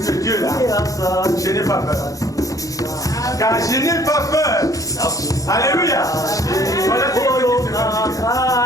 Ce Dieu-là, je n'ai pas peur. Car je n'ai pas peur. Alléluia. Voilà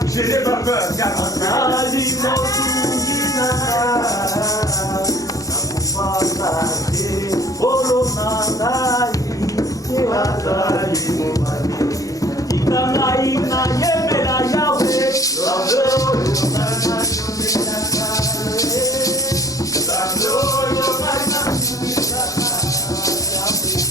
ce que je n'ai pas peur. Car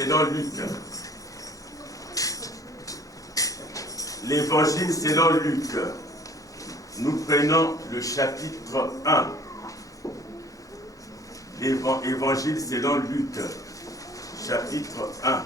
selon Luc. L'évangile selon Luc. Nous prenons le chapitre 1. L'évangile selon Luc. Chapitre 1.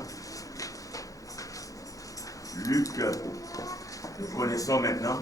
Luc, nous connaissons maintenant.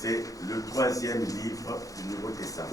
C'est le 3e livre du Nouveau Testament.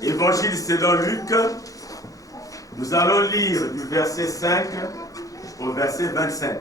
Évangile selon Luc, nous allons lire du verset 5 au verset 25.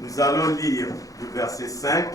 Nous allons lire du verset 5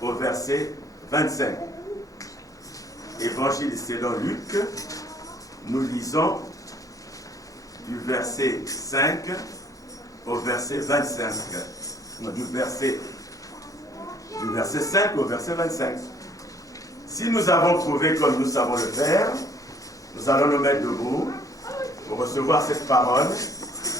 au verset 25. Évangile selon Luc, nous lisons du verset 5 au verset 25. Du verset 5 au verset 25. Si nous avons trouvé comme nous savons le faire, nous allons nous mettre debout pour recevoir cette parole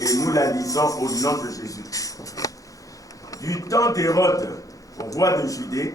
et nous la lisons au nom de Jésus. Du temps d'Hérode, roi de Judée,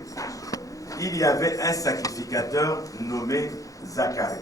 il y avait un sacrificateur nommé Zacharie,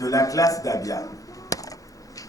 de la classe d'Abia.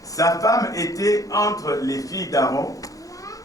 Sa femme était entre les filles d'Aaron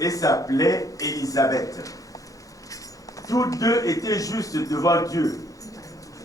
et s'appelait Élisabeth. Toutes deux étaient justes devant Dieu,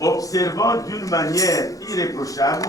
observant d'une manière irréprochable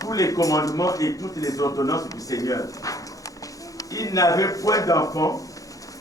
tous les commandements et toutes les ordonnances du Seigneur. Ils n'avaient point d'enfants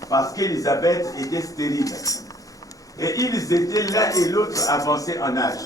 parce qu'Élisabeth était stérile. Et ils étaient l'un et l'autre avancés en âge.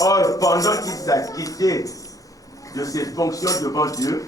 Or, pendant qu'il s'acquittait de ses fonctions devant Dieu,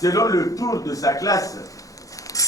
selon le tour de sa classe,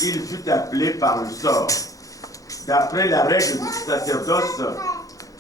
il fut appelé par le sort, d'après la règle du sacerdoce,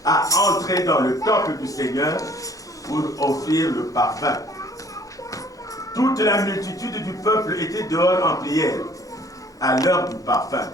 à entrer dans le temple du Seigneur pour offrir le parfum. Toute la multitude du peuple était dehors en prière, à l'heure du parfum.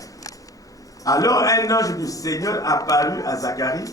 Alors un ange du Seigneur apparut à Zacharie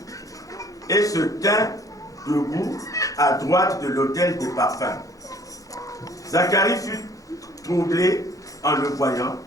et se tint debout à droite de l'autel des parfums. Zacharie fut troublé en le voyant,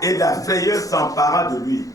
et la frayeur s'empara de lui.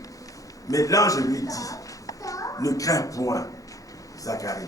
Mais l'ange lui dit, « Ne crains point, Zacharie,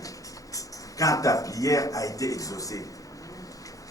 car ta prière a été exaucée.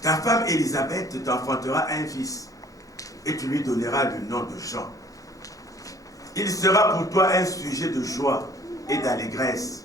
Ta femme Élisabeth t'enfantera un fils, et tu lui donneras le nom de Jean. Il sera pour toi un sujet de joie et d'allégresse,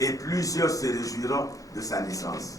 et plusieurs se réjouiront de sa naissance.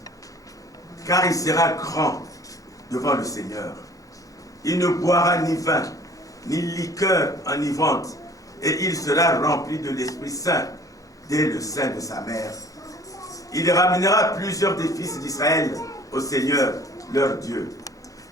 Car il sera grand devant le Seigneur. Il ne boira ni vin, ni liqueur enivrante, et il sera rempli de l'Esprit Saint dès le sein de sa mère. Il ramènera plusieurs des fils d'Israël au Seigneur, leur Dieu.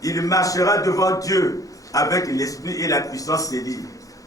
Il marchera devant Dieu avec l'esprit et la puissance d'Élie,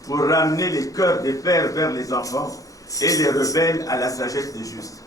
pour ramener les cœurs des pères vers les enfants et les rebelles à la sagesse des justes,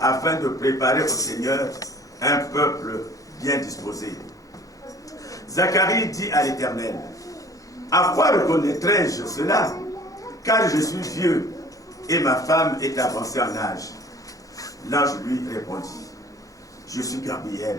afin de préparer au Seigneur un peuple bien disposé. Zacharie dit à l'Éternel, « À quoi reconnaîtrai-je cela? Car je suis vieux et ma femme est avancée en âge. » L'ange lui répondit, « Je suis Gabriel.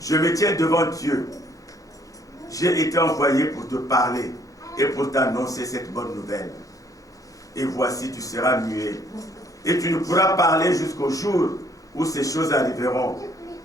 Je me tiens devant Dieu. J'ai été envoyé pour te parler et pour t'annoncer cette bonne nouvelle. Et voici, tu seras muet. Et tu ne pourras parler jusqu'au jour où ces choses arriveront,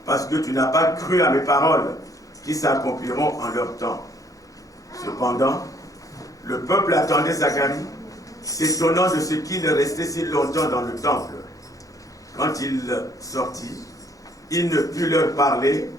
parce que tu n'as pas cru à mes paroles, qui s'accompliront en leur temps. » Cependant, le peuple attendait Zacharie, s'étonnant de ce qu'il restait si longtemps dans le temple. Quand il sortit, il ne put leur parler,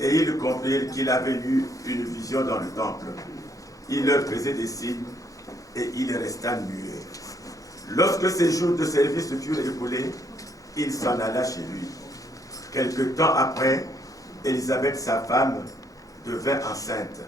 et ils comprirent qu'il avait eu une vision dans le temple. Il leur faisait des signes, et il resta muet. Lorsque ses jours de service furent écoulés, il s'en alla chez lui. Quelque temps après, Élisabeth, sa femme, devint enceinte.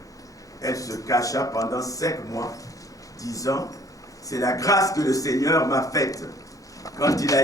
Elle se cacha pendant 5 mois, disant, « C'est la grâce que le Seigneur m'a faite quand il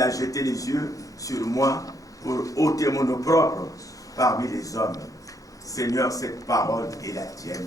a jeté les yeux sur moi pour ôter mon opprobre parmi les hommes. Seigneur, cette parole est la tienne.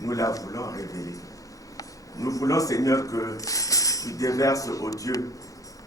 Nous la voulons révéler. Nous voulons, Seigneur, que tu déverses, ô Dieu,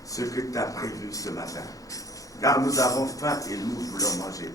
ce que tu as prévu ce matin. Car nous avons faim et nous voulons manger.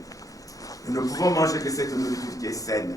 Nous ne pouvons manger que cette nourriture qui est saine.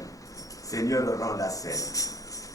Seigneur, rends-la saine.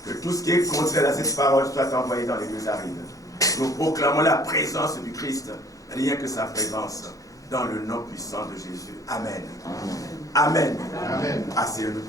Que tout ce qui est contraire à cette parole soit envoyé dans les deux arrives. Nous proclamons la présence du Christ, rien que sa présence, dans le nom puissant de Jésus. Amen. Amen. Amen. Asseyez-nous.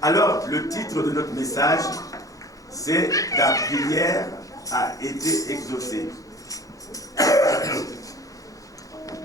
Alors, le titre de notre message, c'est « Ta prière a été exaucée ».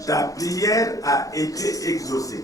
Ta prière a été exaucée.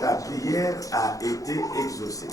Ta prière a été exaucée.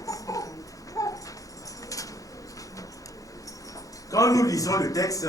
Quand nous lisons le texte,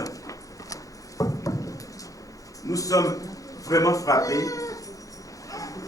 nous sommes vraiment frappés.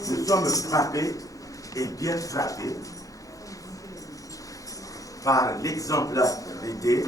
Nous sommes frappés et bien frappés par l'exemplarité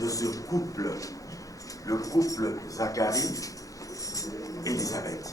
de ce couple, le couple Zacharie et Élisabeth.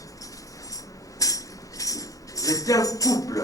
C'est un couple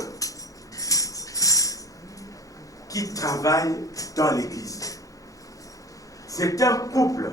qui travaille dans l'Église. C'est un couple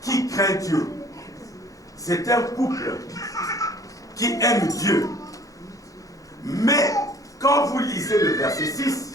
qui craint Dieu. C'est un couple qui aime Dieu. Mais quand vous lisez le verset 6,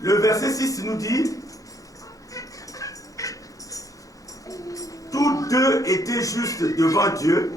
le verset 6 nous dit « Tous deux étaient justes devant Dieu,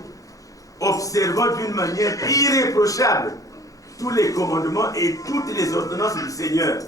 observant d'une manière irréprochable tous les commandements et toutes les ordonnances du Seigneur. »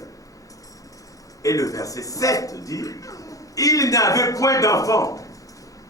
Et le verset 7 dit « Ils n'avaient point d'enfants,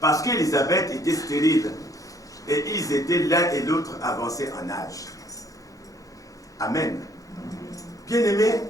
parce qu'Élisabeth était stérile, et ils étaient l'un et l'autre avancés en âge. » Amen. Bien-aimés,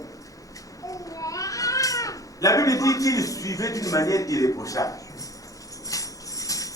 la Bible dit qu'ils suivaient d'une manière irréprochable.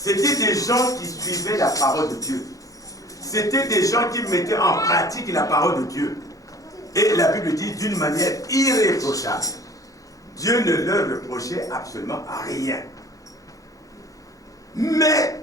C'était des gens qui suivaient la parole de Dieu. C'était des gens qui mettaient en pratique la parole de Dieu. Et la Bible dit d'une manière irréprochable. Dieu ne leur reprochait absolument rien. Mais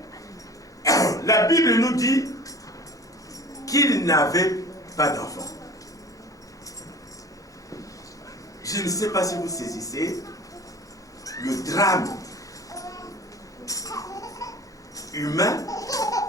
la Bible nous dit qu'ils n'avaient pas d'enfants. Je ne sais pas si vous saisissez le drame humain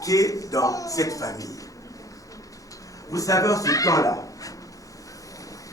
qui est dans cette famille. Vous savez, en ce temps-là,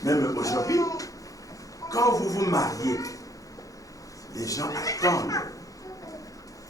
même aujourd'hui, quand vous vous mariez, les gens attendent.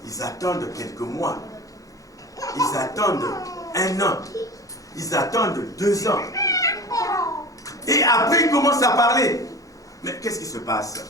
Ils attendent quelques mois. Ils attendent 1 an. Ils attendent 2 ans. Et après, ils commencent à parler. Mais qu'est-ce qui se passe?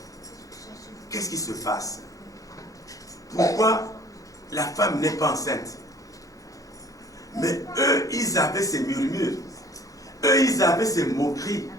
Qu'est-ce qui se passe? Pourquoi la femme n'est pas enceinte? Mais eux, ils avaient ces murmures. Eux, ils avaient ces moqueries.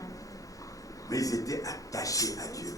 Mais ils étaient attachés à Dieu.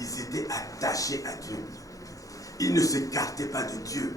Ils étaient attachés à Dieu. Ils ne s'écartaient pas de Dieu.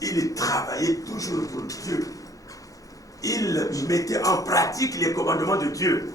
Ils travaillaient toujours pour Dieu. Ils mettaient en pratique les commandements de Dieu.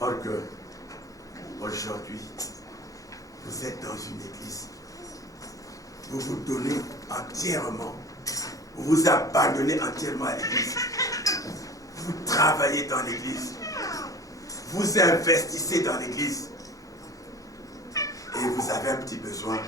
Or que, aujourd'hui, vous êtes dans une église. Vous vous donnez entièrement. Vous vous abandonnez entièrement à l'église. Vous travaillez dans l'église. Vous investissez dans l'église. Et vous avez un petit besoin.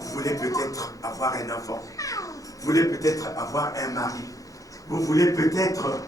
Vous voulez peut-être avoir un enfant. Vous voulez peut-être avoir un mari. Vous voulez peut-être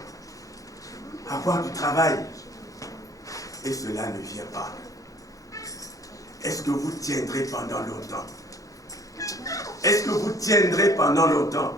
avoir du travail. Et cela ne vient pas. Est-ce que vous tiendrez pendant longtemps? Est-ce que vous tiendrez pendant longtemps?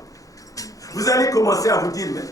Vous allez commencer à vous dire, mais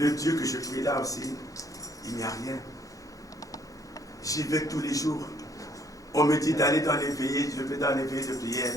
le Dieu que je prie là aussi, il n'y a rien. J'y vais tous les jours. On me dit d'aller dans les veillées, je vais dans les veillées de prière.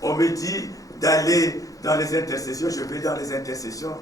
On me dit d'aller dans les intercessions, je vais dans les intercessions.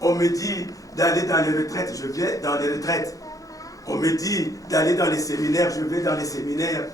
On me dit d'aller dans les retraites, je vais dans les retraites. On me dit d'aller dans les séminaires, je vais dans les séminaires.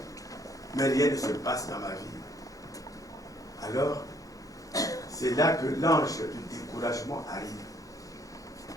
Mais rien ne se passe dans ma vie. Alors, c'est là que l'ange du découragement arrive.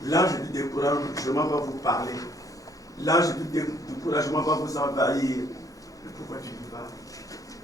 L'ange du découragement va vous parler. L'ange du découragement va vous envahir. Mais pourquoi tu y vas?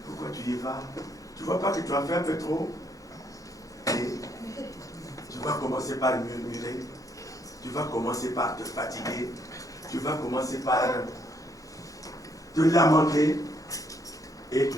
Pourquoi tu y vas? Tu ne vois pas que tu as fait un peu trop? Et tu vas commencer par murmurer. Tu vas commencer par te fatiguer. Tu vas commencer par te lamenter. Et tu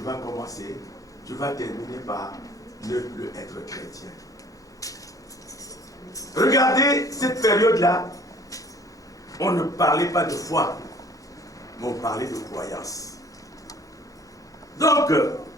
vas terminer par ne plus être chrétien. Regardez cette période-là. On ne parlait pas de foi, mais on parlait de croyance. Donc,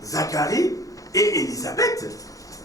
Zacharie et Élisabeth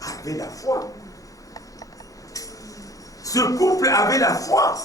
avaient la foi. Ce couple avait la foi.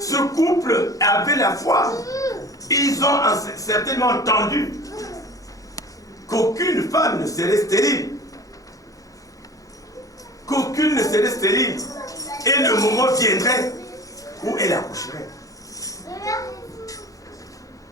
Ce couple avait la foi. Ils ont certainement entendu qu'aucune femme ne serait stérile. Qu'aucune ne serait stérile. Et le moment viendrait où elle accoucherait.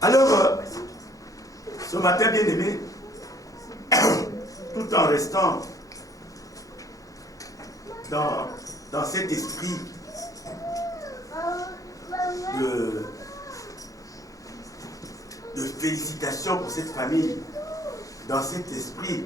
Alors, ce matin, bien aimé, tout en restant dans cet esprit de félicitations pour cette famille, dans cet esprit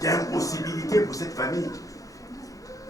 d'impossibilité pour cette famille,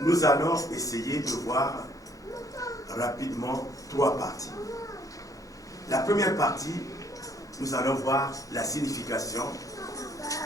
nous allons essayer de voir rapidement 3 parties. La première partie, nous allons voir la signification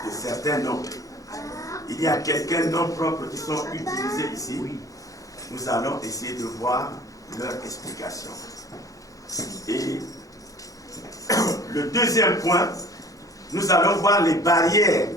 de certains noms. Il y a quelques noms propres qui sont utilisés ici. Nous allons essayer de voir leur explication. Et le deuxième point, nous allons voir les barrières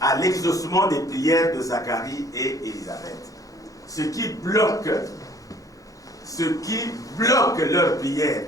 à l'exaucement des prières de Zacharie et Élisabeth. Ce qui bloque leur prière.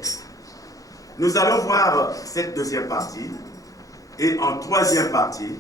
Nous allons voir cette deuxième partie. Et en troisième partie,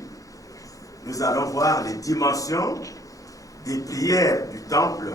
nous allons voir les dimensions des prières du temple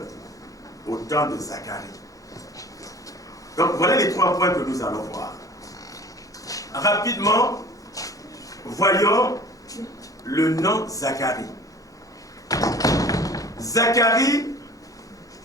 au temps de Zacharie. Donc voilà les 3 points que nous allons voir. rapidement, voyons le nom Zacharie. Zacharie,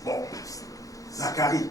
bon, Zacharie.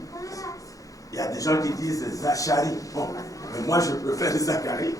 Il y a des gens qui disent Zachari. Bon, mais moi je préfère Zacharie.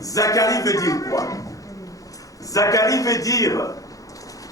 Zacharie veut dire quoi? Zacharie veut dire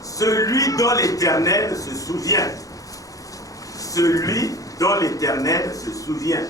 celui dont l'Éternel se souvient. Celui dont l'Éternel se souvient.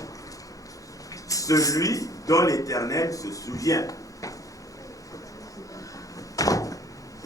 Celui dont l'Éternel se souvient.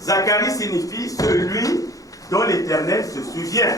Zacharie signifie celui dont l'Éternel se souvient.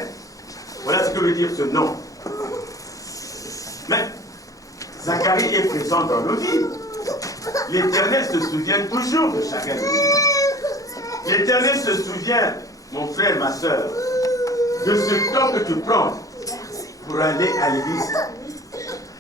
Voilà ce que veut dire ce nom. Mais Zacharie est présent dans nos vies. L'Éternel se souvient toujours de chacun de nous. L'Éternel se souvient, mon frère, ma soeur, de ce temps que tu prends pour aller à l'église.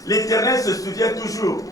L'Éternel se souvient toujours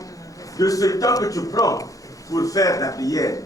de ce temps que tu prends pour faire la prière.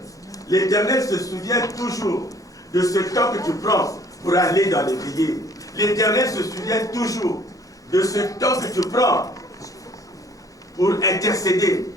L'Éternel se souvient toujours de ce temps que tu prends pour aller dans les veillées. L'Éternel se souvient toujours de ce temps que tu prends pour intercéder.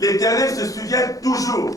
L'Éternel se souvient toujours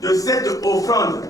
de cette offrande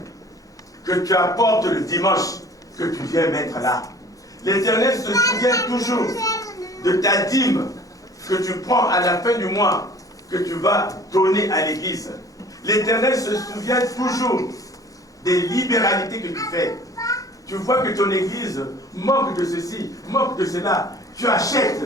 que tu apportes le dimanche que tu viens mettre là. L'Éternel se souvient toujours de ta dîme que tu prends à la fin du mois, que tu vas donner à l'église. L'Éternel se souvient toujours des libéralités que tu fais. Tu vois que ton église manque de ceci, manque de cela. Tu achètes.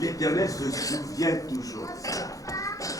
L'Éternel se souvient toujours.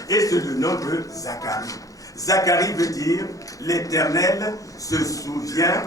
Et c'est le nom de Zacharie. Zacharie veut dire l'Éternel se souvient,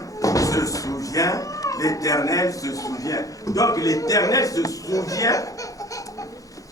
l'Éternel se souvient. Donc l'Éternel se souvient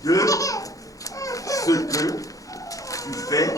de ce que tu fais,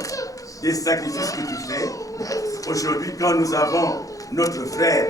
des sacrifices que tu fais. Aujourd'hui, quand nous avons notre frère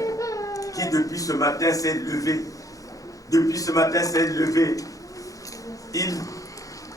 qui depuis ce matin s'est levé,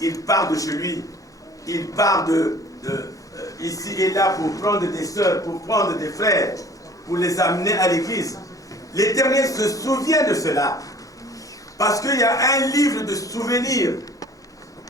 il part de chez lui, il part ici et là pour prendre des sœurs, pour prendre des frères, pour les amener à l'église. L'Éternel se souvient de cela. Parce qu'il y a un livre de souvenirs.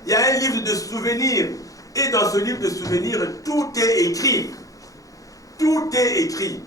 Il y a un livre de souvenirs. Et dans ce livre de souvenirs, tout est écrit. Tout est écrit.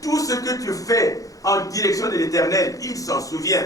Tout ce que tu fais en direction de l'Éternel, il s'en souvient.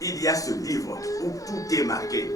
Il y a ce livre où tout est marqué.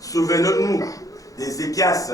Souvenons-nous d'Ézéchias.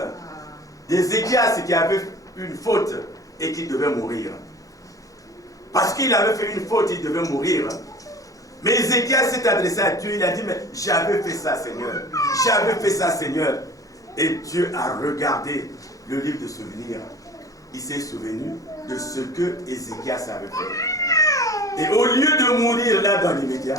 D'Ézéchias qui avait une faute et qui devait mourir. Parce qu'il avait fait une faute, il devait mourir. Mais Ézéchias s'est adressé à Dieu, il a dit, mais j'avais fait ça, Seigneur. J'avais fait ça, Seigneur. Et Dieu a regardé le livre de souvenirs. Il s'est souvenu de ce que Ézéchias avait fait. Et au lieu de mourir là dans l'immédiat,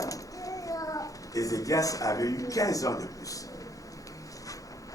Ézéchias avait eu 15 ans de plus.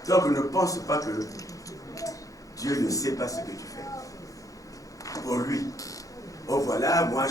Donc ne pense pas que Dieu ne sait pas ce que tu fais. Pour lui. Oh voilà, moi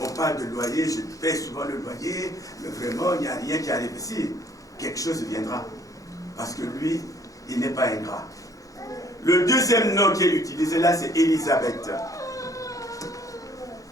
on parle de loyer, je paie souvent le loyer, mais vraiment il n'y a rien qui arrive ici. Quelque chose viendra. Parce que lui, il n'est pas ingrat. Le deuxième nom qui est utilisé là, c'est Élisabeth.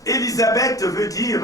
Élisabeth veut dire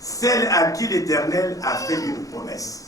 celle à qui l'Éternel a fait une promesse.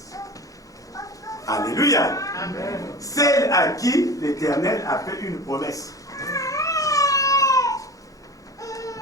Alléluia. Amen. Celle à qui l'Éternel a fait une promesse.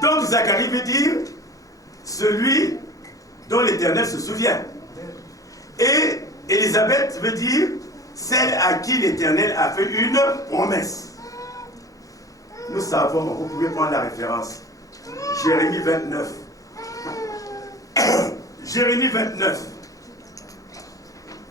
Donc Zacharie veut dire celui dont l'Éternel se souvient. Et Élisabeth veut dire celle à qui l'Éternel a fait une promesse. Nous savons, vous pouvez prendre la référence. Jérémie 29. Jérémie 29,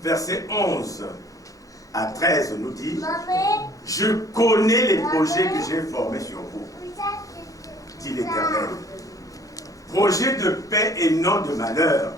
verset 11 à 13 nous dit « Je connais les projets que j'ai formés sur vous, dit l'Éternel. Projet de paix et non de malheur,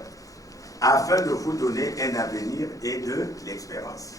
afin de vous donner un avenir et de l'espérance. »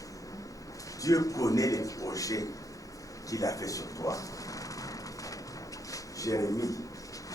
Dieu connaît les projets qu'il a fait sur toi. Jérémie,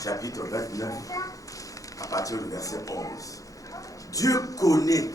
chapitre 29, à partir du verset 11. Dieu connaît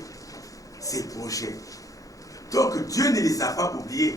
ses projets. Donc Dieu ne les a pas oubliés.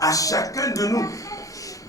À chacun de nous,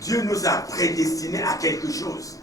Dieu nous a prédestinés à quelque chose.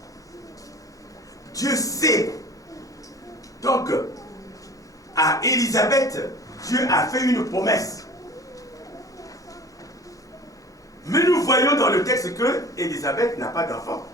Dieu sait. Donc, à Élisabeth, Dieu a fait une promesse. Mais nous voyons dans le texte que Élisabeth n'a pas d'enfant.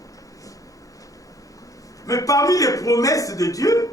Mais parmi les promesses de Dieu,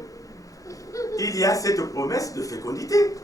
il y a cette promesse de fécondité.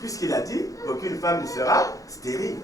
Puisqu'il a dit qu'aucune femme ne sera stérile.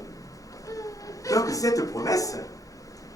Donc cette promesse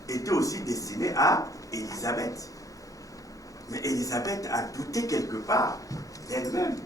était aussi destinée à Élisabeth. Mais Élisabeth a douté quelque part d'elle-même.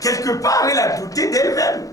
Quelque part, elle a douté d'elle-même.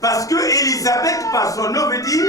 Parce que Élisabeth, par son nom, veut dire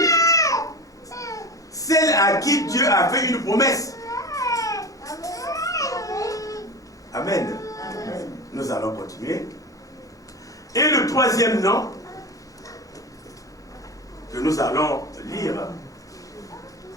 celle à qui Dieu a fait une promesse. Amen. Nous allons continuer. Et le troisième nom que nous allons lire,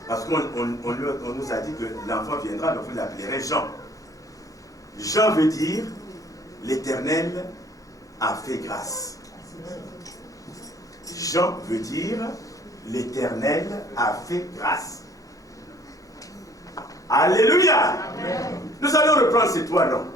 parce qu'on nous a dit que l'enfant viendra, donc vous l'appellerez Jean. Jean veut dire l'Éternel a fait grâce. Jean veut dire l'Éternel a fait grâce. Alléluia. Amen. Nous allons reprendre ces trois noms.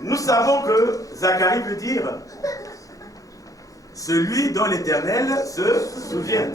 Nous savons que Zacharie veut dire celui dont l'Éternel se souvient.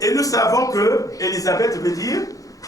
Et nous savons que Élisabeth veut dire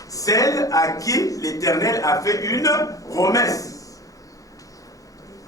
celle à qui l'Éternel a fait une promesse.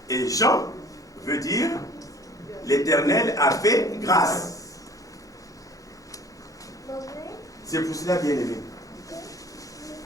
Et Jean veut dire l'Éternel a fait grâce. C'est pour cela, bien-aimé,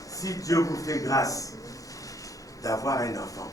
si Dieu vous fait grâce d'avoir un enfant,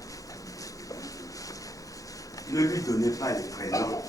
ne lui donnez pas les prénoms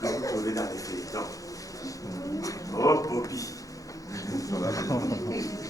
que vous trouvez dans les feuilletons. Oh, Bobby.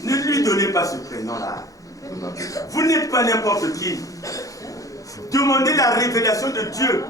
Ne lui donnez pas ce prénom-là. Vous n'êtes pas n'importe qui. Demandez la révélation de Dieu.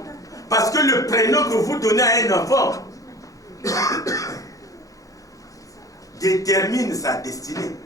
Parce que le prénom que vous donnez à un enfant détermine sa destinée.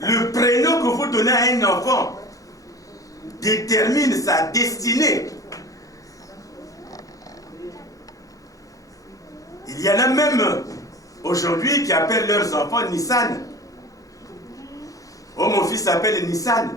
Le prénom que vous donnez à un enfant détermine sa destinée. Il y en a même aujourd'hui qui appellent leurs enfants Nissan. Oh, mon fils s'appelle Nissan.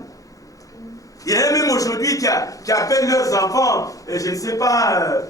Il y en a même aujourd'hui qui appellent leurs enfants, je ne sais pas,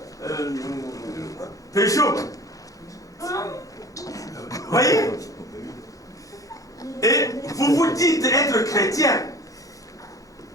Peugeot. Vous voyez? Et vous vous dites être chrétien.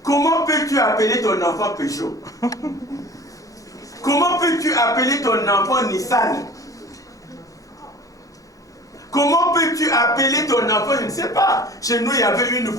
Comment peux-tu appeler ton enfant Peugeot? Comment peux-tu appeler ton enfant Nissan? Comment peux-tu appeler ton enfant, je ne sais pas. Chez nous, il y avait une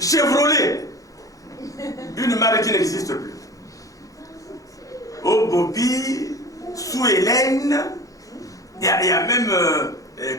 Chevrolet. Une marque qui n'existe plus. Oh, Bobby, Sue Hélène, il y a même,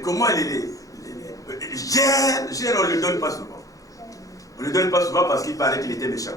comment Gère, on ne le donne pas souvent. On ne le donne pas souvent parce qu'il paraît qu'il était méchant.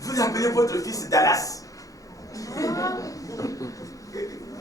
Vous appelez votre fils Dallas.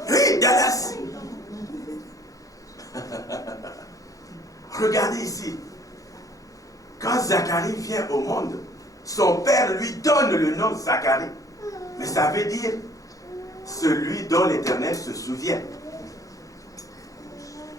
Oui, Dallas. Regardez ici. Quand Zacharie vient au monde, son père lui donne le nom Zacharie. Mais ça veut dire celui dont l'Éternel se souvient.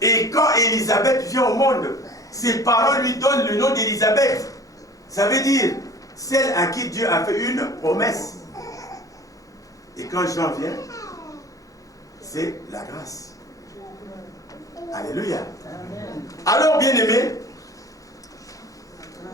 Et quand Élisabeth vient au monde, ses parents lui donnent le nom d'Élisabeth. Ça veut dire celle à qui Dieu a fait une promesse. Et quand Jean vient, c'est la grâce. Alléluia. Alors, bien-aimés,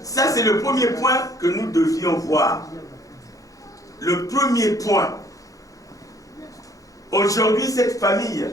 ça c'est le premier point que nous devions voir. Le premier point. Aujourd'hui, cette famille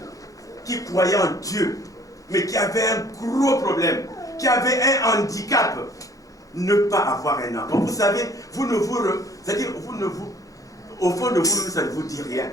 qui croyait en Dieu, mais qui avait un gros problème, qui avait un handicap, ne pas avoir un enfant. Vous savez, c'est-à-dire, au fond de vous, ça ne vous dit rien.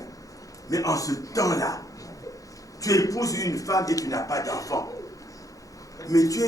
Mais en ce temps-là, tu épouses une femme et tu n'as pas d'enfant. Mais tu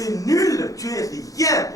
es nul, tu es rien.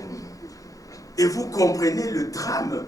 Et vous comprenez le drame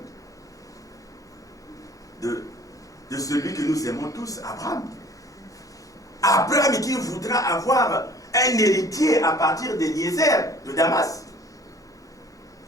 de celui que nous aimons tous, Abraham. Abraham qui voudra avoir un héritier à partir d'Eliezer de Damas.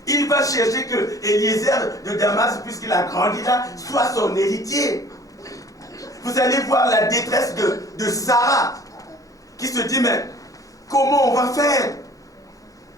Il va chercher que Eliezer de Damas, puisqu'il a grandi là, soit son héritier. Vous allez voir la détresse de Sarah, qui se dit, mais comment on va faire?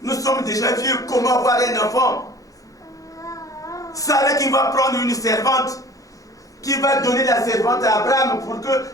Nous sommes déjà vieux, comment avoir un enfant? Sarah qui va prendre une servante, qui va donner la servante à Abraham pour que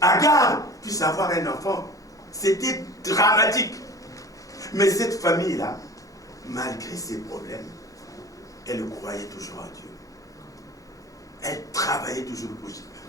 Agar puisse avoir un enfant. C'était dramatique. Mais cette famille-là, malgré ses problèmes, elle croyait toujours en Dieu. Elle travaillait toujours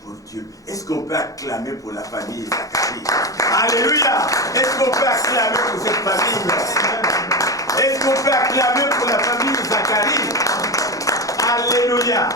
pour Dieu. Est-ce qu'on peut acclamer pour la famille Zacharie? Alléluia! Est-ce qu'on peut acclamer pour cette famille? Est-ce qu'on peut acclamer pour la famille Zacharie? Alléluia!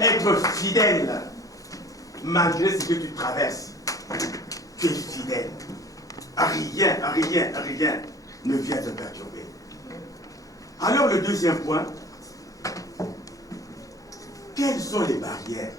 Être fidèle, malgré ce que tu traverses. Tu es fidèle. Rien ne vient te perturber. Alors le deuxième point, quelles sont les barrières?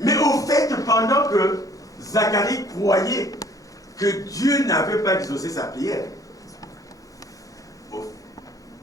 Mais au fait, pendant que Zacharie croyait que Dieu n'avait pas exaucé sa prière,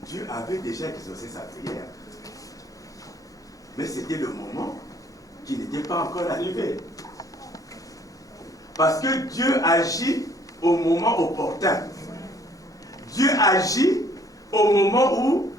Dieu avait déjà exaucé sa prière. Mais c'était le moment qui n'était pas encore arrivé. Parce que Dieu agit au moment opportun. Dieu agit au moment où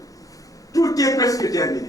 tout est presque terminé.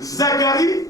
Zacharie,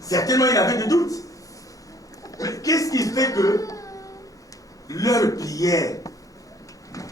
certainement il avait des doutes. Mais qu'est-ce qui fait que leur prière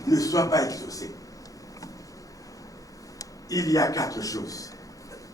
ne soit pas exaucée? Il y a 4 choses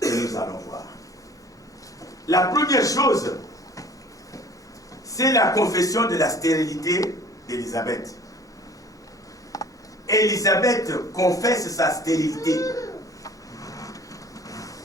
que nous allons voir. La première chose, c'est la confession de la stérilité d'Élisabeth. Élisabeth confesse sa stérilité.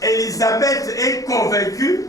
Élisabeth est convaincue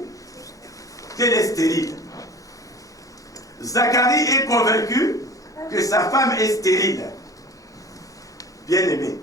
qu'elle est stérile. Zacharie est convaincu que sa femme est stérile. Bien-aimé,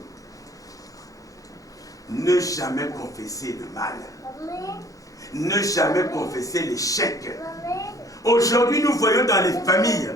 ne jamais confesser le mal. Ne jamais confesser l'échec. Aujourd'hui, nous voyons dans les familles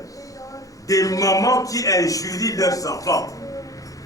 des mamans qui injurient leurs enfants.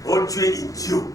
Oh, tu es idiot.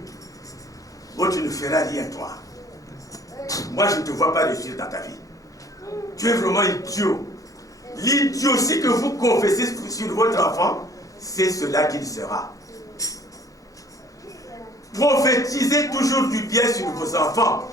Oh, tu ne feras rien, toi. Moi, je ne te vois pas réussir dans ta vie. Tu es vraiment idiot. L'idiotie que vous confessez sur votre enfant, c'est cela qu'il sera. Prophétisez toujours du bien sur vos enfants.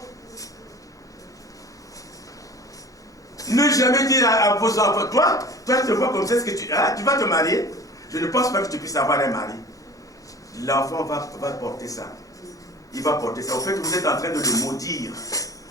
Ne jamais dire à vos enfants, toi tu te vois comme ça, est-ce que tu vas te marier? Je ne pense pas que tu puisses avoir un mari. L'enfant va porter ça. Il va porter ça. Au fait, vous êtes en train de le maudire.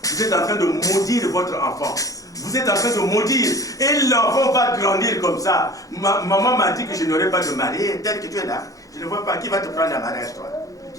Vous êtes en train de maudire votre enfant. Vous êtes en train de maudire. Et l'enfant va grandir comme ça. Maman m'a dit que je n'aurais pas de mari. Tel que tu es là, je ne vois pas qui va te prendre en mariage, toi.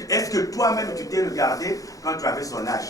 Est-ce que toi-même tu t'es regardé quand tu avais son âge?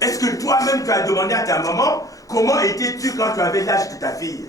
Est-ce que toi-même tu as demandé à ta maman comment étais-tu quand tu avais l'âge de ta fille?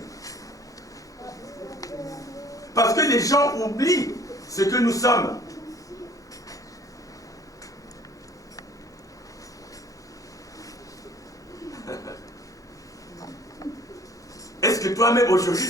Parce que les gens oublient ce que nous sommes. Est-ce que toi-même aujourd'hui,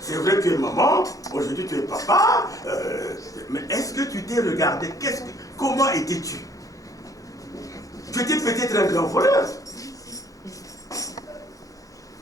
c'est vrai que tu es maman, aujourd'hui tu es papa, mais est-ce que tu t'es regardé? Comment étais-tu? Tu étais peut-être un grand voleur.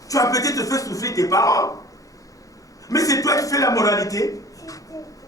Tu as peut-être fait souffrir tes parents. Mais c'est toi qui fais la moralité.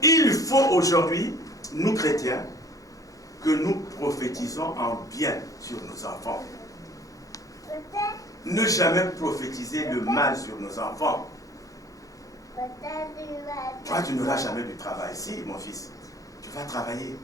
Il faut aujourd'hui, nous chrétiens, que nous prophétisons en bien sur nos enfants. Ne jamais prophétiser le mal sur nos enfants. Toi, tu n'auras jamais de travail. Si, mon fils, tu vas travailler.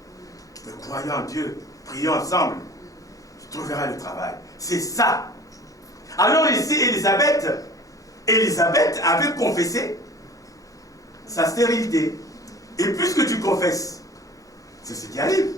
Mais croyons en Dieu, prions ensemble. Tu trouveras le travail. C'est ça. Alors ici, Élisabeth avait confessé sa stérilité. Et puisque tu confesses, c'est ce qui arrive.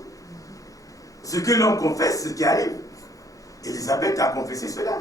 Ce que l'on confesse, c'est ce qui arrive. Élisabeth a confessé cela.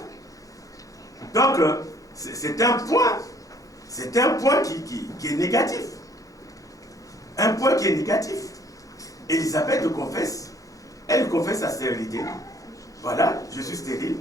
Donc, c'est un point. C'est un point qui est négatif. Un point qui est négatif. Élisabeth confesse. Elle confesse sa stérilité. Voilà, je suis stérile.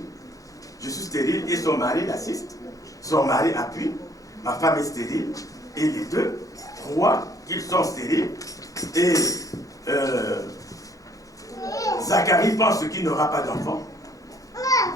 Je suis stérile et son mari l'assiste. Son mari appuie. Ma femme est stérile. Et les deux croient qu'ils sont stériles. Et Zacharie pense qu'il n'aura pas d'enfant.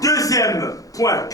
Deuxième point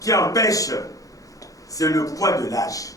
qui empêche, c'est le poids de l'âge.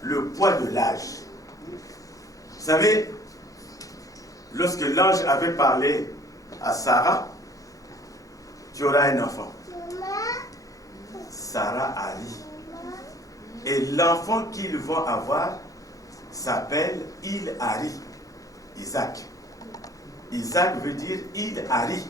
Le poids de l'âge. Vous savez, lorsque l'ange avait parlé à Sarah, tu auras un enfant. Sarah a ri. Et l'enfant qu'ils vont avoir s'appelle Il-Hari, Isaac. Isaac veut dire Il-Hari.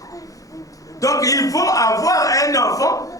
Donc ils vont avoir un enfant.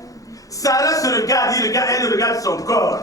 Sarah se regarde, elle regarde son corps.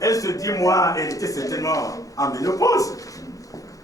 Elle se dit, moi, elle était certainement en ménopause.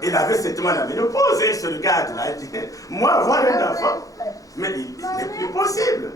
Elle avait certainement la ménopause. Elle se regarde là, elle dit, moi, avoir un enfant, mais il n'est plus possible.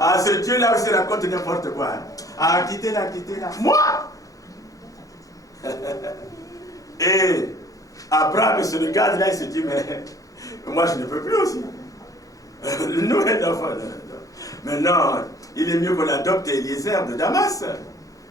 Ah, ce Dieu-là aussi raconte n'importe quoi. Ah, quittez-la. Moi! Et Abraham se regarde là, il se dit, mais moi, je ne peux plus aussi. Nous, un enfant. Maintenant, il est mieux qu'on adopte Eliezer de Damas.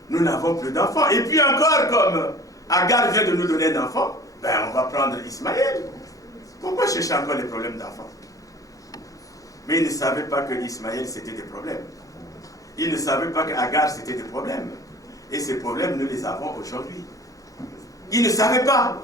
Nous n'avons plus d'enfants. Et puis encore, comme Agar vient de nous donner un enfant, ben on va prendre Ismaël. Pourquoi chercher encore les problèmes d'enfants? Mais ils ne savaient pas que Ismaël c'était des problèmes. Ils ne savaient pas qu'Agar c'était des problèmes. Et ces problèmes, nous les avons aujourd'hui. Ils ne savaient pas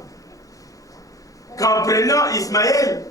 qu'en prenant Ismaël,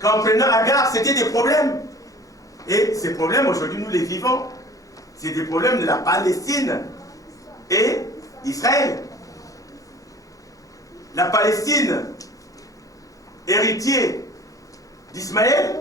qu'en prenant Agar, c'était des problèmes. Et ces problèmes, aujourd'hui, nous les vivons. C'est des problèmes de la Palestine et Israël. La Palestine, héritier d'Ismaël,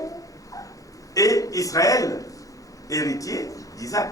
et Israël, héritier d'Isaac.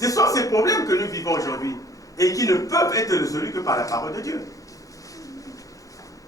Ce sont ces problèmes que nous vivons aujourd'hui et qui ne peuvent être résolus que par la parole de Dieu.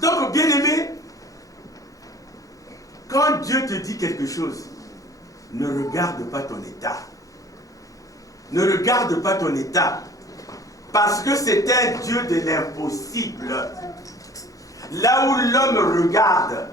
Donc, bien-aimé, quand Dieu te dit quelque chose, ne regarde pas ton état. Ne regarde pas ton état. Parce que c'est un Dieu de l'impossible. Là où l'homme regarde,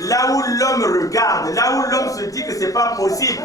là où l'homme se dit que ce n'est pas possible,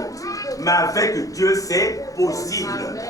mais avec Dieu c'est possible.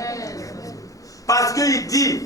Parce qu'il dit,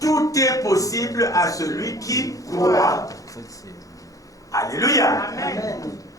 tout est possible à celui qui croit. Alléluia.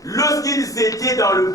Lorsqu'ils étaient dans la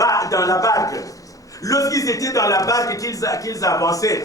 barque, qu'ils avançaient,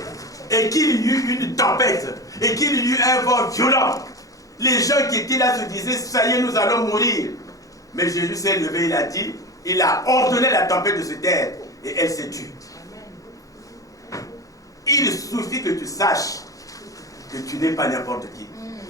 et qu'il y eut une tempête, et qu'il y eut un vent violent, les gens qui étaient là se disaient, ça y est, nous allons mourir. Mais Jésus s'est levé, il a dit, il a ordonné la tempête de se taire, et elle s'est tue. Il suffit que tu saches que tu n'es pas n'importe qui.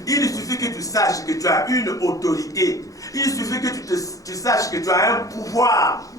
Il suffit que tu saches que tu as une autorité. Il suffit que tu saches que tu as un pouvoir.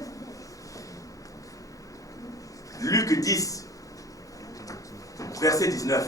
Luc 10, verset 19.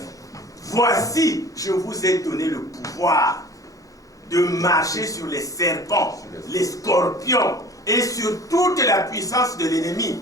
Voici, je vous ai donné le pouvoir de marcher sur les serpents, les scorpions et sur toute la puissance de l'ennemi.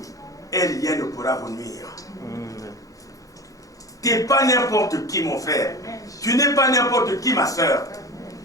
Et rien ne pourra vous nuire. Tu n'es pas n'importe qui, mon frère. Tu n'es pas n'importe qui, ma soeur.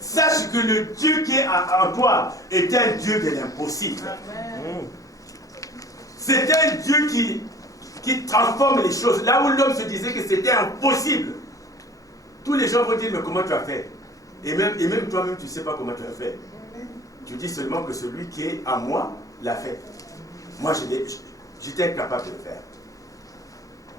Sache que le Dieu qui est en toi est un Dieu de l'impossible. C'est un Dieu qui transforme les choses. Là où l'homme se disait que c'était impossible, tous les gens vont dire, mais comment tu as fait? Et même toi-même, tu ne sais pas comment tu as fait. Tu dis seulement que celui qui est en moi l'a fait. Moi, j'étais incapable de le faire.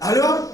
Alors,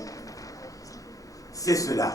c'est cela.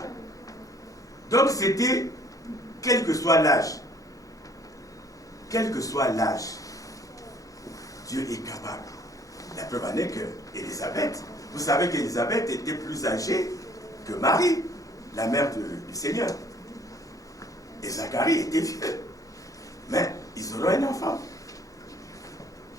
Donc, c'était, quel que soit l'âge, Dieu est capable. La preuve en est que Élisabeth, vous savez qu'Élisabeth était plus âgée que Marie, la mère du Seigneur. Et Zacharie était vieux. Mais ils auront un enfant.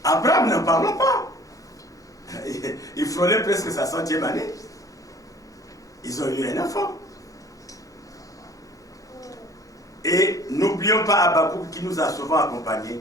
Abraham, n'en parlons pas. Il frôlait presque sa 100e année. Ils ont eu un enfant. Et n'oublions pas Habakkuk qui nous a souvent accompagnés.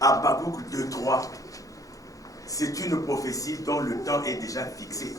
Habakkuk 2:3. C'est une prophétie dont le temps est déjà fixé.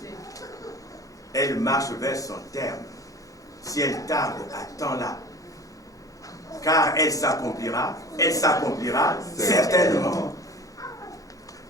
Elle marche vers son terme. Si elle tarde, attends-la. Car elle s'accomplira certainement.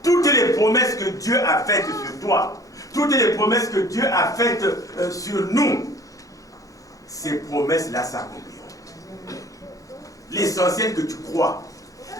Toutes les promesses que Dieu a faites sur toi, toutes les promesses que Dieu a faites sur nous, ces promesses-là s'accompliront. L'essentiel que tu crois,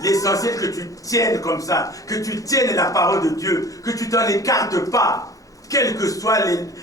l'essentiel que tu tiennes comme ça, que tu tiennes la parole de Dieu, que tu t'en écartes pas, quelles que soient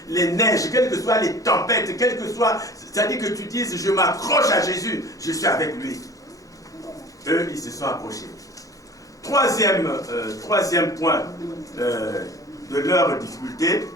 les neiges, quelles que soient les tempêtes, quelles que soient... C'est-à-dire que tu dises, je m'accroche à Jésus, je suis avec lui. Eux, ils se sont accrochés. Troisième point de leur difficulté,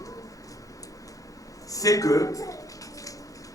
c'est que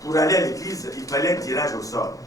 pour aller à l'église, il fallait un tirage au sort.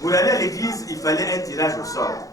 Pour aller à l'église, il fallait un tirage au sort.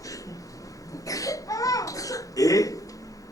Et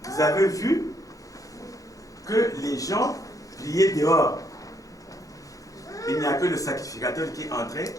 vous avez vu que les gens priaient dehors. Il n'y a que le sacrificateur qui entrait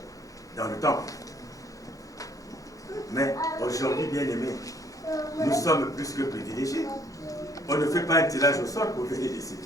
dans le temple. Mais aujourd'hui, bien aimés, nous sommes plus que privilégiés. On ne fait pas un tirage au sort pour venir ici.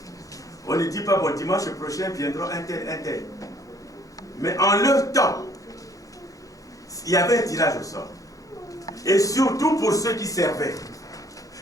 On ne dit pas, bon, dimanche prochain viendront un tel, un tel. Mais en leur temps, il y avait un tirage au sort. Et surtout pour ceux qui servaient.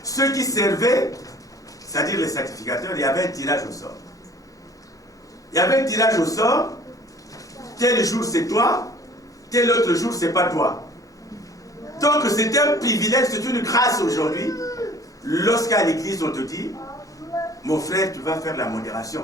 Ceux qui servaient, c'est-à-dire les sacrificateurs, il y avait un tirage au sort. Il y avait un tirage au sort, tel jour c'est toi, tel autre jour c'est pas toi. Donc c'est un privilège, c'est une grâce aujourd'hui, lorsqu'à l'église on te dit, mon frère, tu vas faire la modération.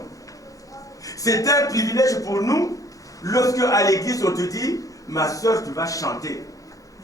C'est un privilège pour nous, lorsque à l'église on te dit, ma soeur, tu vas chanter.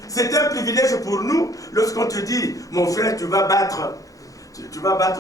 C'est un privilège pour nous, lorsqu'on te dit, mon frère, tu vas battre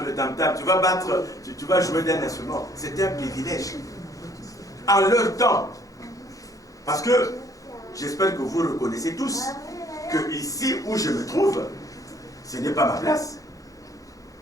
le tam-tam, tu vas jouer d'un instrument. C'est un privilège. En leur temps. Parce que, j'espère que vous reconnaissez tous, que ici où je me trouve, ce n'est pas ma place.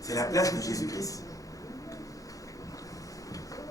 C'est la place de Jésus-Christ.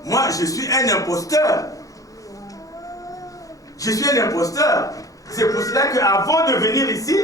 Moi, je suis un imposteur. Je suis un imposteur. C'est pour cela qu'avant de venir ici,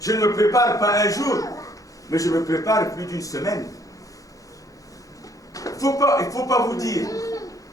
je ne me prépare pas un jour, mais je me prépare plus d'une semaine. Il ne faut pas vous dire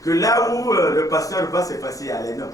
que là où le pasteur va, c'est facile à aller. Non.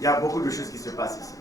Il y a beaucoup de choses qui se passent ici.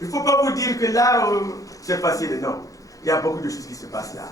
Il ne faut pas vous dire que là où c'est facile. Non. Il y a beaucoup de choses qui se passent là.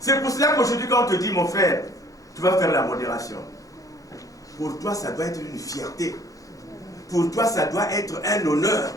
C'est pour cela qu'aujourd'hui, quand on te dit, mon frère, tu vas faire la modération. Pour toi, ça doit être une fierté. Pour toi, ça doit être un honneur.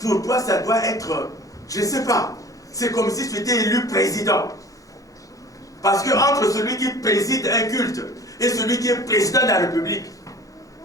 Pour toi, ça doit être, je ne sais pas, c'est comme si tu étais élu président. Parce que entre celui qui préside un culte et celui qui est président de la République,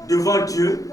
devant Dieu,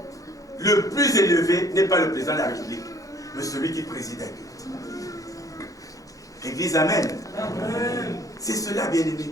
le plus élevé n'est pas le président de la République, mais celui qui préside un culte. Église, amen. Amen. C'est cela, bien-aimé.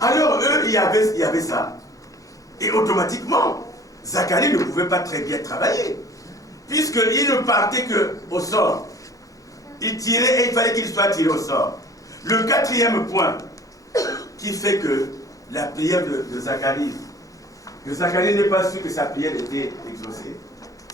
Alors, eux, il y avait ça. Et automatiquement, Zacharie ne pouvait pas très bien travailler. Puisqu'il ne partait qu'au sort. Il tirait et il fallait qu'il soit tiré au sort. Le quatrième point qui fait que la prière de Zacharie, que Zacharie n'est pas sûr que sa prière était exaucée,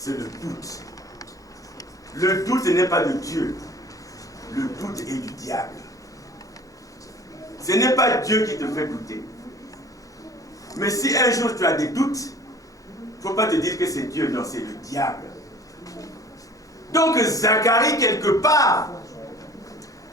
c'est le doute. Le doute n'est pas de Dieu. Le doute est du diable. Ce n'est pas Dieu qui te fait douter. Mais si un jour tu as des doutes, il ne faut pas te dire que c'est Dieu, non, c'est le diable. Donc Zacharie, quelque part,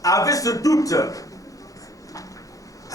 avait ce doute.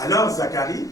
Alors Zacharie,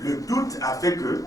le doute a fait que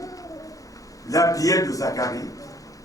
la prière de Zacharie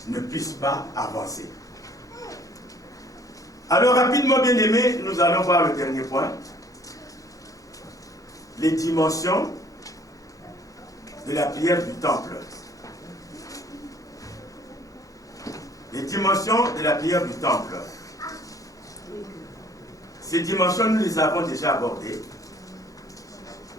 ne puisse pas avancer. Alors rapidement, bien aimé, nous allons voir le dernier point. Les dimensions de la prière du temple. Les dimensions de la prière du temple. Ces dimensions, nous les avons déjà abordées.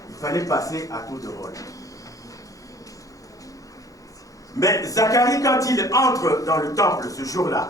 Il fallait passer à tour de rôle. Mais Zacharie, quand il entre dans le temple ce jour-là,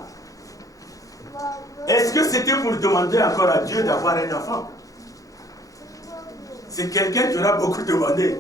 est-ce que c'était pour demander encore à Dieu d'avoir un enfant? C'est quelqu'un qui aura beaucoup demandé.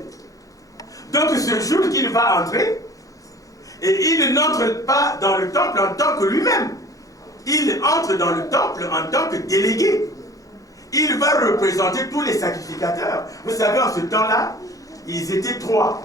Donc ce jour qu'il va entrer, et il n'entre pas dans le temple en tant que lui-même. Il entre dans le temple en tant que délégué. Il va représenter tous les sacrificateurs. Vous savez, en ce temps-là, ils étaient trois.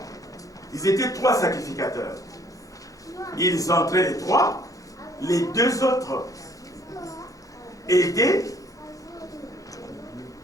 Ils étaient trois sacrificateurs. Ils entraient les trois. Les deux autres aidaient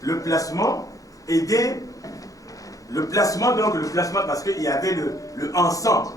le placement, donc le placement parce qu'il y avait le encens.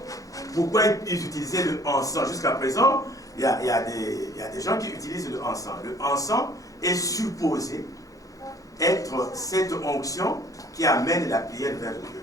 pourquoi ils utilisaient le encens. Jusqu'à présent, il y a des gens qui utilisent le encens. Le encens est supposé être cette onction qui amène la prière vers Dieu.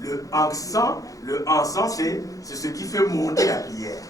Le encens, c'est ce qui fait monter la prière.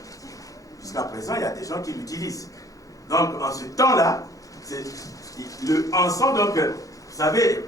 Jusqu'à présent, il y a des gens qui l'utilisent. Donc, en ce temps-là, le encens, donc, vous savez,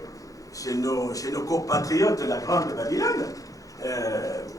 chez nos compatriotes de la Grande Babylone,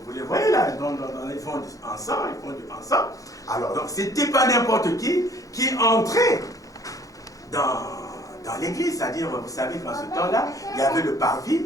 vous les voyez là, ils font du encens, Alors, donc, c'était pas n'importe qui entrait dans l'église. C'est-à-dire, vous savez qu'en ce temps-là, il y avait le parvis,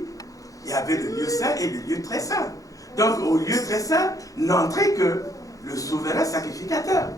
il y avait le lieu saint et le lieu très saint. Donc, au lieu très saint, n'entrait que le souverain sacrificateur.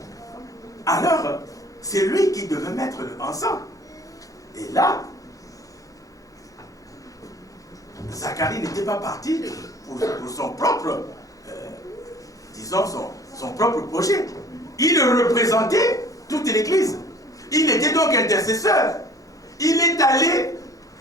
Alors, c'est lui qui devait mettre le encens. Et là, Zacharie n'était pas parti pour son propre, disons, son propre projet. Il représentait toute l'église. Il était donc intercesseur. Il est allé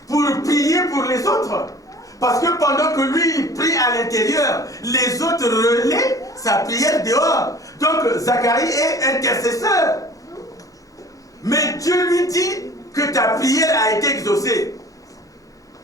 pour prier pour les autres. Parce que pendant que lui, il prie à l'intérieur, les autres relaient sa prière dehors. Donc, Zacharie est intercesseur. Mais Dieu lui dit que ta prière a été exaucée.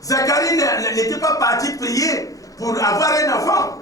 Zacharie n'était pas parti prier pour avoir un enfant.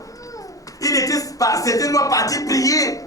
Il était certainement parti prier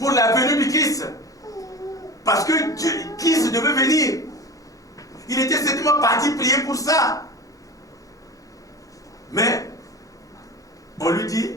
pour la venue du Christ. Parce que Christ devait venir. Il était certainement parti prier pour ça. Mais on lui dit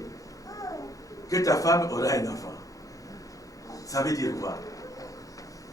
que ta femme aura un enfant. Ça veut dire quoi?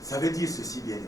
Ça veut dire ceci, bien aimé.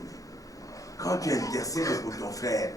Quand tu intercèdes pour ton frère,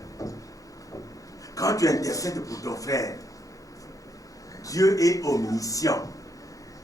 Dieu est omniscient.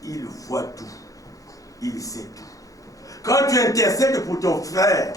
Il voit tout. Il sait tout. Quand tu intercèdes pour ton frère,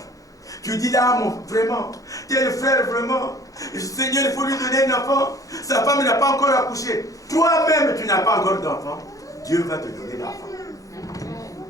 tu dis là, vraiment, tel frère, vraiment, Seigneur, il faut lui donner un enfant. Sa femme n'a pas encore accouché. Toi-même, tu n'as pas encore d'enfant. Dieu va te donner l'enfant.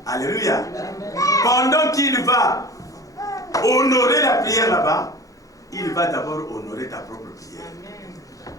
Alléluia. Pendant qu'il va honorer la prière là-bas, il va d'abord honorer ta propre prière.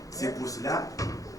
C'est pour cela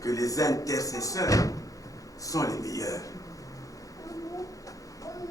que les intercesseurs sont les meilleurs.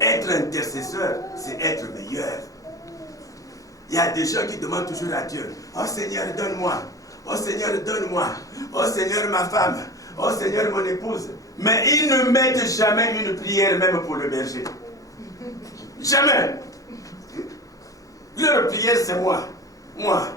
Être intercesseur, c'est être meilleur. Il y a des gens qui demandent toujours à Dieu, oh Seigneur, donne-moi. Oh Seigneur, donne-moi. Oh Seigneur, ma femme. Oh Seigneur, mon épouse. Mais ils ne mettent jamais une prière même pour le berger. Jamais. Leur prière, c'est moi. Moi.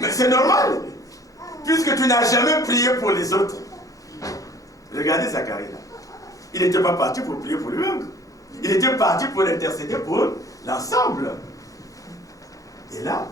Mais c'est normal. Puisque tu n'as jamais prié pour les autres. Regardez Zacharie là. Il n'était pas parti pour prier pour lui-même. Il était parti pour intercéder pour l'ensemble. Et là,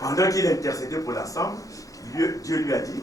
pendant qu'il intercédait pour l'ensemble, Dieu lui a dit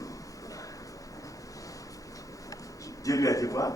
quoi?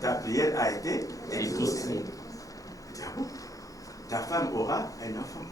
Ta prière a été exaucée. Ta femme aura un enfant.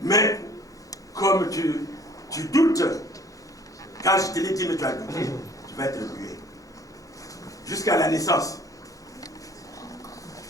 Mais comme tu doutes, quand je te l'ai dit, mais tu as douté, tu vas être muet. Jusqu'à la naissance.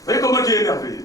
Vous voyez comment Dieu est merveilleux.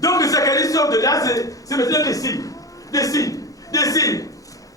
Donc Zacharie sort de là, c'est maintenant des signes.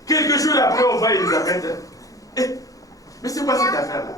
Quelques jours après, on voit Elisabeth. Mais c'est quoi cette affaire-là?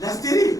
La stérile.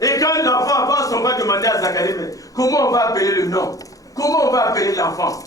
Et quand l'enfant avance, on va demander à Zacharie, mais comment on va appeler le nom? Comment on va appeler l'enfant?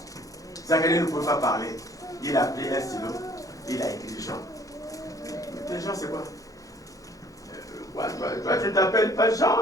Zacharie ne peut pas parler. Il a pris un stylo, il a écrit Jean. Mais Jean, c'est quoi? Toi, tu ne t'appelles pas Jean.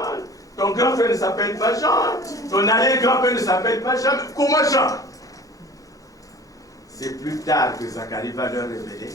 Ton grand-père ne s'appelle pas Jean. Ton arrière-grand-père ne s'appelle pas Jean. Comment Jean? C'est plus tard que Zacharie va leur révéler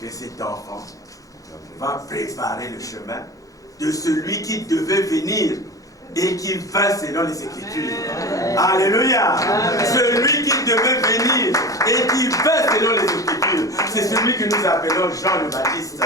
que cet enfant va préparer le chemin de celui qui devait venir et qui vint selon les Écritures. Alléluia. Celui qui devait venir et qui vint selon les Écritures. C'est celui que nous appelons Jean le Baptiste.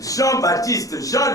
Jean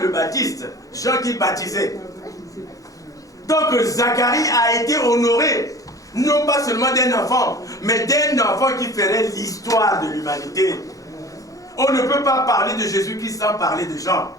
le Baptiste, Jean qui baptisait. Donc Zacharie a été honoré, non pas seulement d'un enfant, mais d'un enfant qui ferait l'histoire de l'humanité. On ne peut pas parler de Jésus-Christ sans parler de Jean.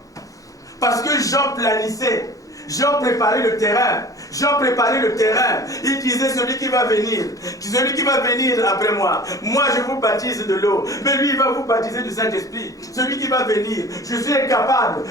Parce que Jean planissait Jean préparait le terrain. Jean préparait le terrain. Il disait celui qui va venir après moi. Moi, je vous baptise de l'eau. Mais lui, il va vous baptiser du Saint-Esprit. Celui qui va venir. Je suis incapable.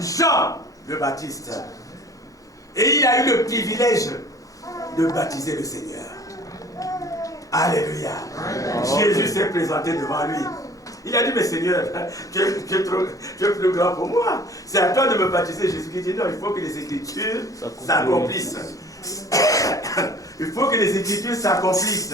Jean, le Baptiste. Et il a eu le privilège de baptiser le Seigneur. Alléluia. Jésus s'est présenté devant lui. Il a dit, mais Seigneur, tu es plus grand pour moi. C'est à toi de me baptiser. Jésus qui dit, non, il faut que les Écritures s'accomplissent. Il faut que les Écritures s'accomplissent.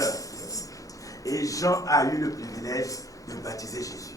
Et Jean a eu le privilège de baptiser Jésus.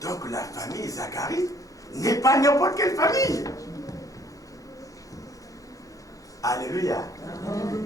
Donc la famille Zacharie n'est pas n'importe quelle famille. Alléluia.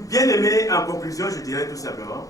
Bien-aimé, en conclusion, je dirais tout simplement,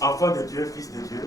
enfant de Dieu, fils de Dieu,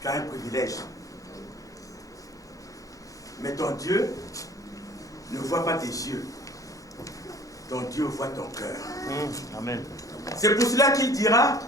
tu as un privilège. Mais ton Dieu ne voit pas tes yeux. Ton Dieu voit ton cœur. Amen. C'est pour cela qu'il dira,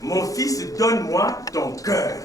mon fils, donne-moi ton cœur.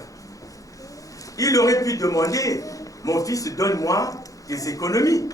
Il aurait pu demander, mon fils, donne-moi tes économies.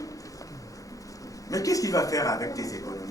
Mais qu'est-ce qu'il va faire avec tes économies?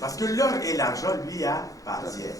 Parce que l'or et l'argent lui appartiennent.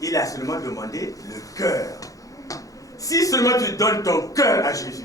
Il a seulement demandé le cœur. Si seulement tu donnes ton cœur à Jésus,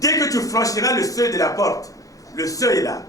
dès que tu franchiras le seuil de la porte, le seuil là,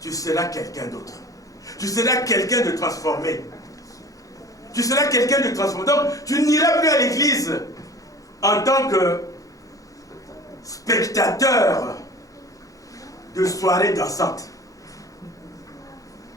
tu seras quelqu'un d'autre. Tu seras quelqu'un de transformé. Tu seras quelqu'un de transformé. Donc, tu n'iras plus à l'église en tant que spectateur de soirées dansantes.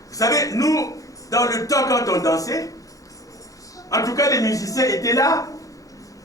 Vous savez, nous, dans le temps quand on dansait, en tout cas les musiciens étaient là.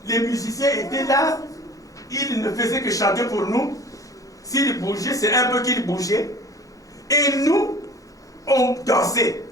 Les musiciens étaient là. Ils ne faisaient que chanter pour nous. S'ils bougeaient, c'est un peu qu'ils bougeaient. Et nous, on dansait.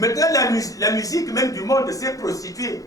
Maintenant, la musique même du monde s'est prostituée.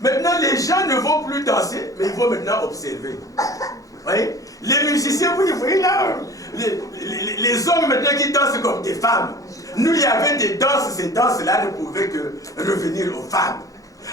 Maintenant, les gens ne vont plus danser, mais ils vont maintenant observer. Vous voyez? Les musiciens, vous voyez là, les hommes maintenant qui dansent comme des femmes. Nous, il y avait des danses, ces danses-là ne pouvaient que revenir aux femmes.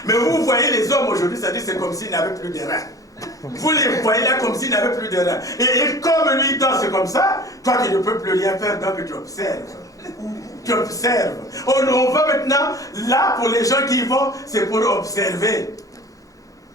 Mais vous voyez les hommes aujourd'hui, c'est comme s'ils n'avaient plus de reins. Vous les voyez là comme s'ils n'avaient plus de reins. Et comme lui danse comme ça, toi qui ne peux plus rien faire, donc tu observes. Tu observes. On va maintenant, là, pour les gens qui y vont, c'est pour observer.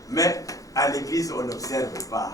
Mais à l'église, on n'observe pas.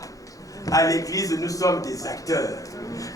À l'église, nous sommes des acteurs.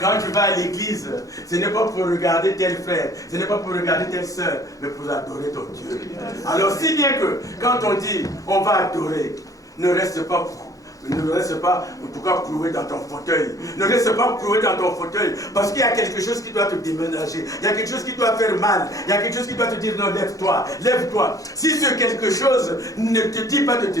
Quand tu vas à l'église, ce n'est pas pour regarder tel frère, ce n'est pas pour regarder telle soeur, mais pour adorer ton Dieu. Alors, si bien que, quand on dit, on va adorer, ne reste pas, en tout cas, cloué dans ton fauteuil. Ne reste pas cloué dans ton fauteuil, parce qu'il y a quelque chose qui doit te déménager. Il y a quelque chose qui doit faire mal. Il y a quelque chose qui doit te dire, non, lève-toi, lève-toi. Si ce quelque chose ne te dit pas de te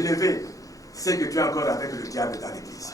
lever, c'est que tu es encore avec le diable dans l'église.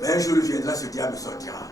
Mais un jour il viendra, ce diable sortira.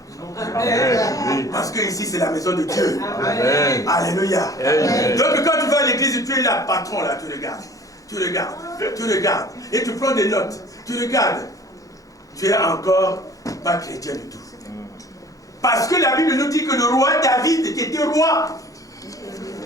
Amen. Parce que ici c'est la maison de Dieu. Amen. Alléluia. Amen. Donc quand tu vas à l'église, tu es là, patron là, tu regardes. Et tu prends des notes. Tu regardes. Tu es encore pas chrétien du tout. Parce que la Bible nous dit que le roi David était roi.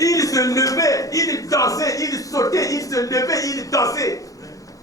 Il se levait, il dansait, il sautait, il se levait, il dansait.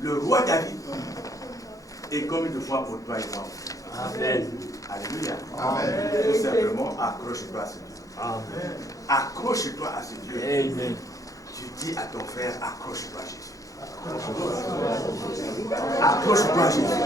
Le roi David. Et combien de fois pour toi et moi? Amen. Alléluia. Amen. Tout simplement, accroche-toi à ce Dieu. Amen. Accroche-toi à ce Dieu. Amen. Tu dis à ton frère, accroche-toi à Jésus. Accroche-toi à Jésus.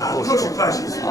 Accroche-toi à Jésus.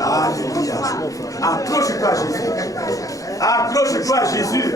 Alléluia. Accroche-toi à Jésus. Accroche-toi à Jésus.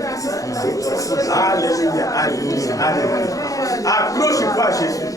Alléluia. Alléluia. Alléluia. Accroche-toi à Jésus.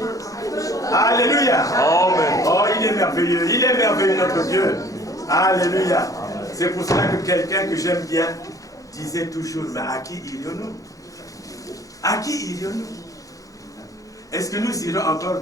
Alléluia. Amen. Oh, il est merveilleux notre Dieu. Alléluia. C'est pour cela que quelqu'un que j'aime bien disait toujours, mais à qui irions-nous? À qui irions-nous? Est-ce que nous irons encore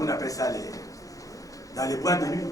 on appelle ça dans les boîtes de nuit?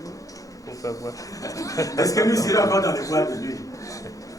Est-ce que nous irons encore dans les boîtes de nuit?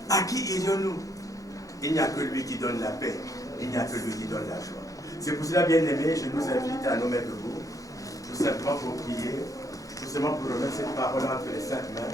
À qui irions-nous? Il n'y a que lui qui donne la paix. Il n'y a que lui qui donne la joie. C'est pour cela, bien aimé, je nous invite à nous mettre debout, tout simplement pour prier, tout simplement pour remettre cette parole entre les saintes mains.